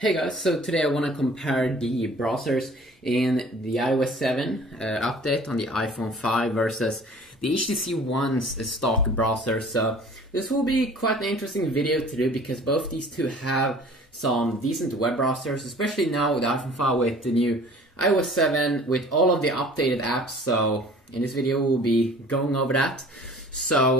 Hey guys, so today I want to compare the browsers in the iOS 7 update on the iPhone 5 versus the HTC One's stock browser. So this will be quite an interesting video to do because both these two have some decent web browsers, especially now with the iPhone 5 with the new iOS 7 with all of the updated apps. So in this video we'll be going over that. So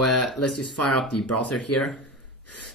let's just fire up the browser here.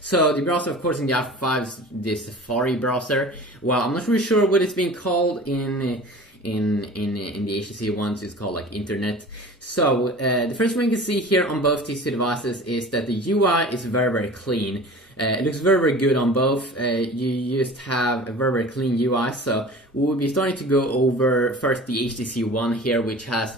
So the browser, of course, in the iPhone 5 is the Safari browser. Well, I'm not really sure what it's being called in the HTC ones. It's called like Internet. So the first thing you can see here on both these two devices is that the UI is very clean. It looks very good on both. You just have a very clean UI. So we'll be starting to go over first the HTC One here, which has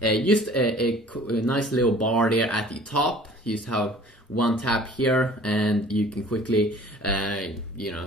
just a nice little bar there at the top. You just have one tap here and you can quickly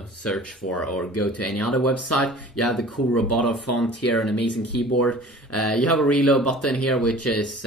search for or go to any other website. You have the cool Roboto font here, an amazing keyboard. You have a reload button here, which is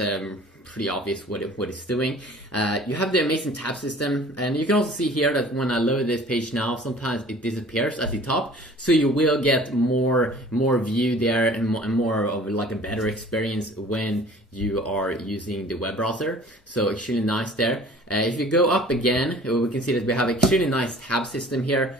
pretty obvious what it's doing. You have the amazing tab system, and you can also see here that when I load this page now, sometimes it disappears at the top, so you will get more view there and more of like a better experience when you are using the web browser. So extremely nice there. If you go up again, we can see that we have extremely nice tab system here,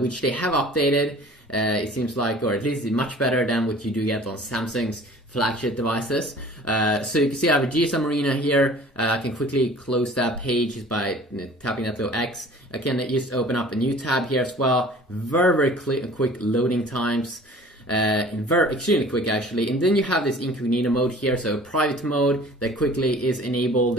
which they have updated. It seems like, or at least it's much better than what you do get on Samsung's flagship devices. So you can see I have a GSM Arena here. I can quickly close that page just by tapping that little X. I can just open up a new tab here as well. Very quick loading times. Extremely quick actually. And then you have this incognito mode here, so private mode that quickly is enabled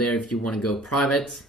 there if you want to go private.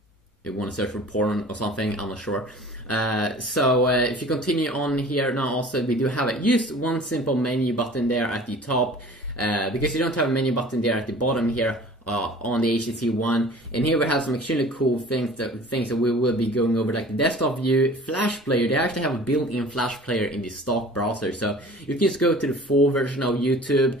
You want to search for porn or something, I'm not sure. If you continue on here now, also we do have just one simple menu button there at the top, because you don't have a menu button there at the bottom here on the HTC One. And here we have some extremely cool things that we will be going over, like the desktop view, Flash player. They actually have a built-in Flash player in the stock browser, so you can just go to the full version of YouTube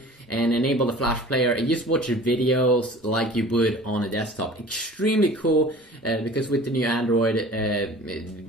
and enable the Flash player and just watch videos like you would on a desktop. Extremely cool, because with the new Android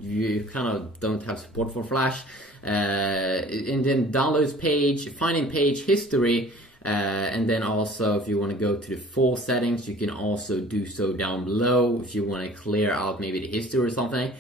you kind of don't have support for Flash. And then downloads page, finding page history, and then also if you want to go to the full settings, you can also do so down below if you want to clear out maybe the history or something.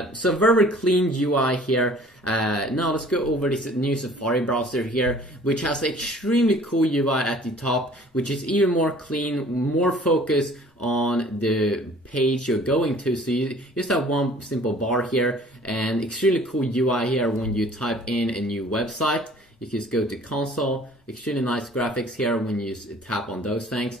So very clean UI here. Now let's go over this new Safari browser here, which has an extremely cool UI at the top, which is even more clean, more focused on the page you're going to. So you just have one simple bar here, and extremely cool UI here when you type in a new website. You can just go to console. Extremely nice graphics here when you tap on those things.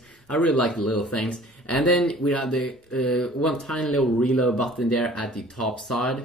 I really like the little things. And then we have the one tiny little reload button there at the top side.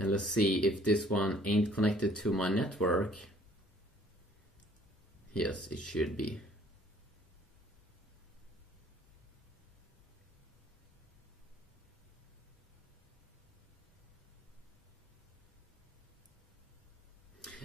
And let's see if this one ain't connected to my network. Yes, it should be.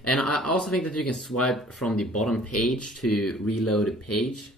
And I also think that you can swipe from the bottom page to reload a page.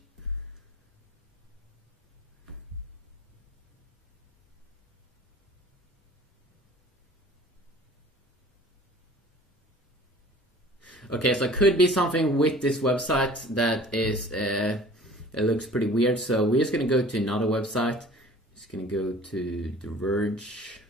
Okay, so it could be something with this website that is, it looks pretty weird. So we're just gonna go to another website. Just gonna go to The Verge.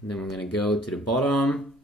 And then we're gonna go to the bottom.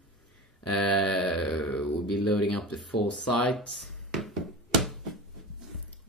We'll be loading up the full site.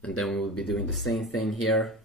And then we'll be doing the same thing here.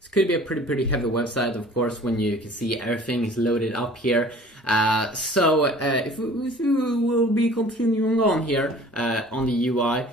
This could be a pretty heavy website, of course, when you can see everything is loaded up here. If we will be continuing on here on the UI,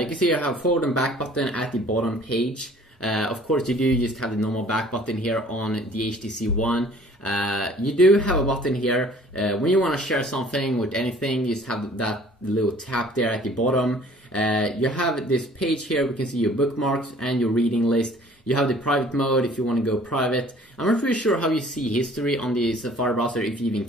you can see I have forward and back button at the bottom page. Of course, you do just have the normal back button here on the HTC One. You do have a button here. When you want to share something with anything, you just have that little tap there at the bottom. You have this page here. We can see your bookmarks and your reading list. You have the private mode if you want to go private. I'm not really sure how you see history on the Safari browser, if you even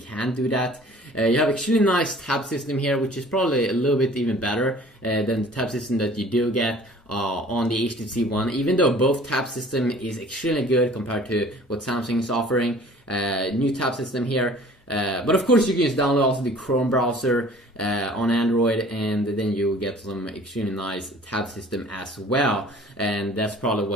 can do that. You have extremely nice tab system here, which is probably a little bit even better than the tab system that you do get on the HTC One, even though both tab system is extremely good compared to what Samsung is offering. New tab system here. But of course you can just download also the Chrome browser on Android, and then you'll get some extremely nice tab system as well. And that's probably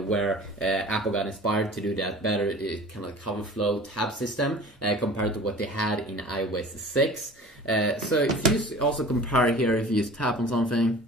where Apple got inspired to do that better. It's kind of like cover flow tab system compared to what they had in iOS 6. So if you also compare here, if you just tap on something,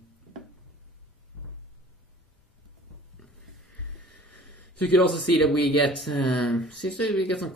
so you can also see that we get some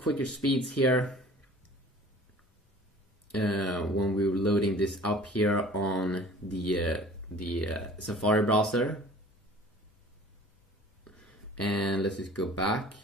quicker speeds here when we were loading this up here on the Safari browser. And let's just go back.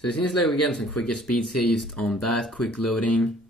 So it seems like we're getting some quicker speeds here just on that quick loading.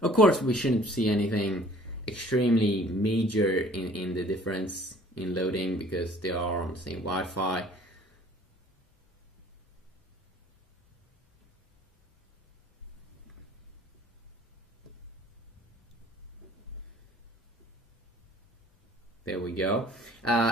Of course, we shouldn't see anything extremely major in the difference in loading because they are on the same Wi-Fi. There we go.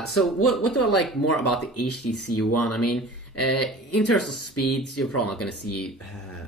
So what do I like more about the HTC One? I mean, in terms of speeds, you're probably not going to see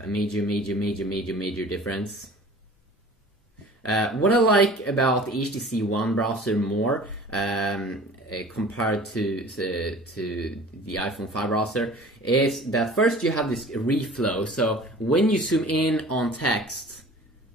a major difference. What I like about the HTC One browser more compared to the iPhone 5 browser is that first you have this reflow. So when you zoom in on text,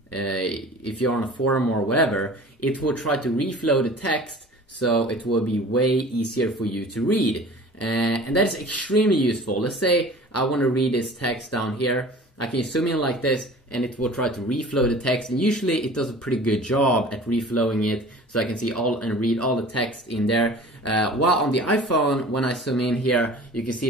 if you're on a forum or whatever, it will try to reflow the text, so it will be way easier for you to read. And that is extremely useful. Let's say I want to read this text down here. I can zoom in like this, and it will try to reflow the text, and usually it does a pretty good job at reflowing it, so I can see all and read all the text in there. While on the iPhone, when I zoom in here, you can see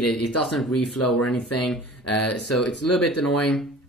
that it doesn't reflow or anything, so it's a little bit annoying.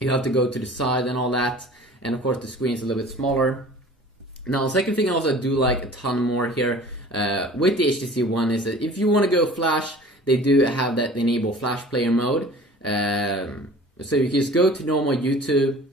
You have to go to the side and all that, and of course the screen is a little bit smaller. Now, the second thing I also do like a ton more here with the HTC One is that if you want to go Flash, they do have that enable Flash player mode. So you can just go to normal YouTube,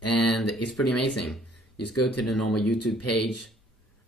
and it's pretty amazing. You just go to the normal YouTube page,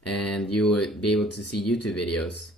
and you will be able to see YouTube videos.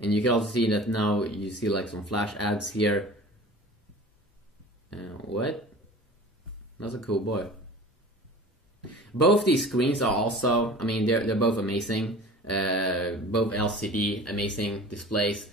And you can also see that now you see like some Flash ads here. What? That's a cool boy. Both these screens are also, I mean, they're both amazing. Both LCD, amazing displays.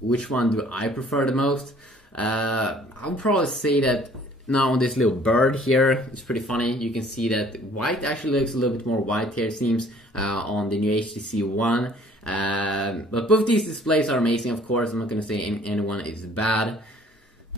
Which one do I prefer the most? I would probably say that now on this little bird here, it's pretty funny. You can see that white actually looks a little bit more white here, it seems, on the new HTC One. But both these displays are amazing, of course. I'm not going to say anyone is bad.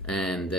And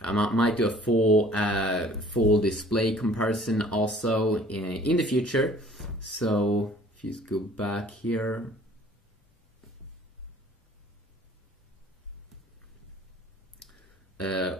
I might do a full display comparison also in the future. So if you just go back here.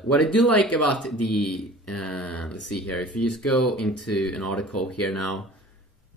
What I do like about the, let's see here, if you just go into an article here now,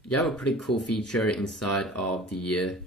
you have a pretty cool feature inside of the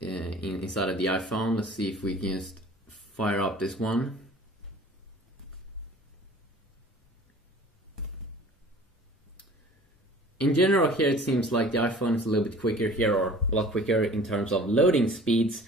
inside of the iPhone. Let's see if we can just fire up this one. In general here it seems like the iPhone is a little bit quicker here, or a lot quicker in terms of loading speeds.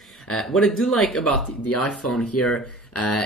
What I do like about the iPhone here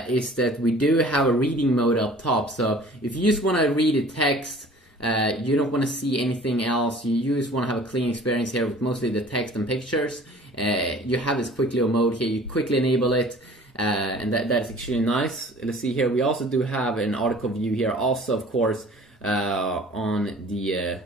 is that we do have a reading mode up top. So if you just want to read a text, you don't want to see anything else, you just want to have a clean experience here with mostly the text and pictures, you have this quick little mode here, you quickly enable it, and that's extremely nice. Let's see here, we also do have an article view here also, of course, on the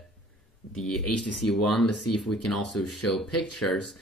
HTC One. Let's see if we can also show pictures.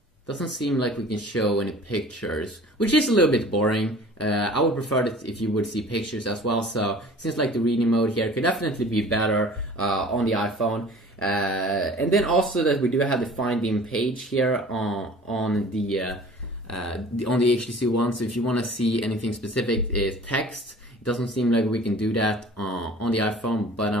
doesn't seem like we can show any pictures, which is a little bit boring. I would prefer that if you would see pictures as well. So seems like the reading mode here could definitely be better on the iPhone. And then also that we do have the finding page here on the HTC One. So if you want to see anything specific, is text. It doesn't seem like we can do that on the iPhone, but I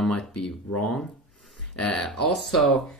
might be wrong. Also,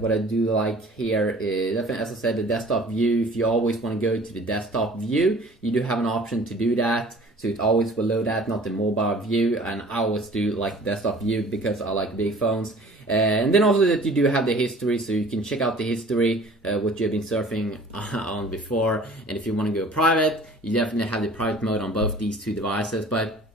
what I do like here is, as I said, the desktop view. If you always want to go to the desktop view, you do have an option to do that. So it always will load that, not the mobile view. And I always do like the desktop view because I like big phones. And then also that you do have the history, so you can check out the history, what you've been surfing on before. And if you want to go private, you definitely have the private mode on both these two devices. But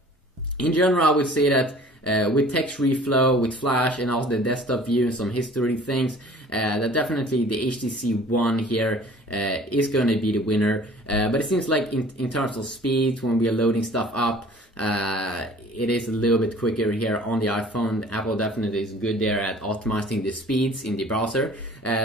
in general, I would say that with text reflow, with flash, and also the desktop view and some history things, that definitely the HTC One here is going to be the winner. But it seems like in terms of speed, when we are loading stuff up, it is a little bit quicker here on the iPhone. Apple definitely is good there at optimizing the speeds in the browser.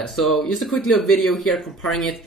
So just a quick little video here comparing it.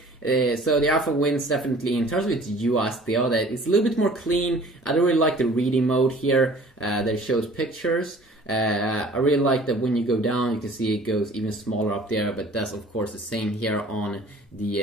So the iPhone wins definitely in terms of its UI still, that it's a little bit more clean. I don't really like the reading mode here that shows pictures. I really like that when you go down, you can see it goes even smaller up there, but that's of course the same here on the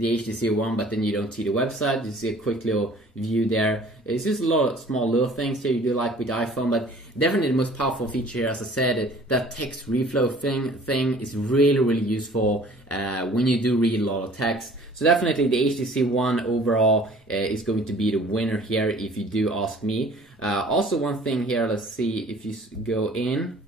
HTC One, but then you don't see the website, you see a quick little view there. It's just a lot of small little things here you do like with the iPhone, but definitely the most powerful feature here, as I said, that text reflow thing is really useful when you do read a lot of text. So definitely the HTC One overall is going to be the winner here if you do ask me. Also one thing here, let's see, if you go in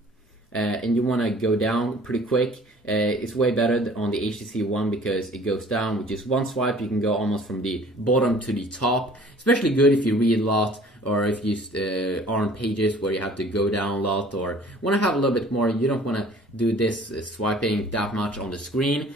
and you want to go down pretty quick, it's way better on the HTC One because it goes down with just one swipe. You can go almost from the bottom to the top, especially good if you read a lot, or if you are on pages where you have to go down a lot or want to have a little bit more. You don't want to do this swiping that much on the screen.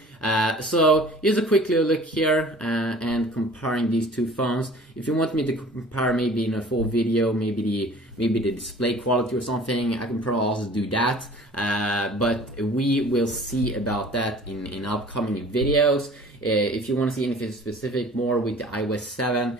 So here's a quick little look here and comparing these two phones. If you want me to compare maybe in a full video, maybe the display quality or something, I can probably also do that. But we will see about that in upcoming videos. If you want to see anything specific more with the iOS 7,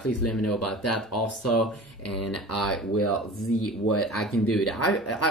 please let me know about that also, and I will see what I can do.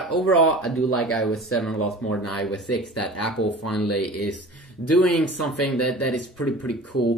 Overall, I do like iOS 7 a lot more than iOS 6, that Apple finally is doing something that is pretty cool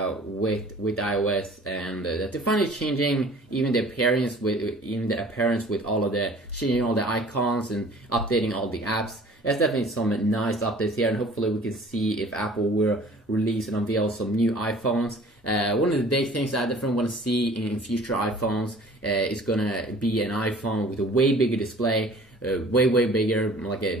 with iOS, and that they're finally changing even the appearance with all of the changing all the icons and updating all the apps. There's definitely some nice updates here, and hopefully we can see if Apple will release and unveil some new iPhones. One of the big things I definitely want to see in future iPhones is gonna be an iPhone with a way bigger display, way bigger, like a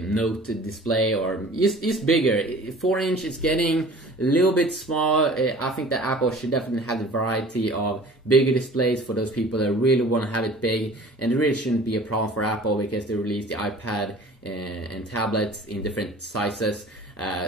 Note display, or just bigger. 4-inch is getting a little bit small. I think that Apple should definitely have the variety of bigger displays for those people that really want to have it big, and it really shouldn't be a problem for Apple because they released the iPad and tablets in different sizes.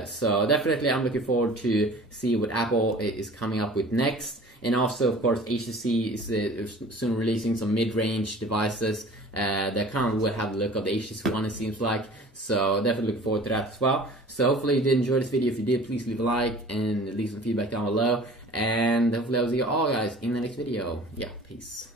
So definitely I'm looking forward to see what Apple is coming up with next. And also, of course, HTC is soon releasing some mid-range devices that kind of will have the look of the HTC One, it seems like. So definitely looking forward to that as well. So hopefully you did enjoy this video. If you did, please leave a like and leave some feedback down below. And hopefully I'll see you all guys in the next video. Yeah, peace.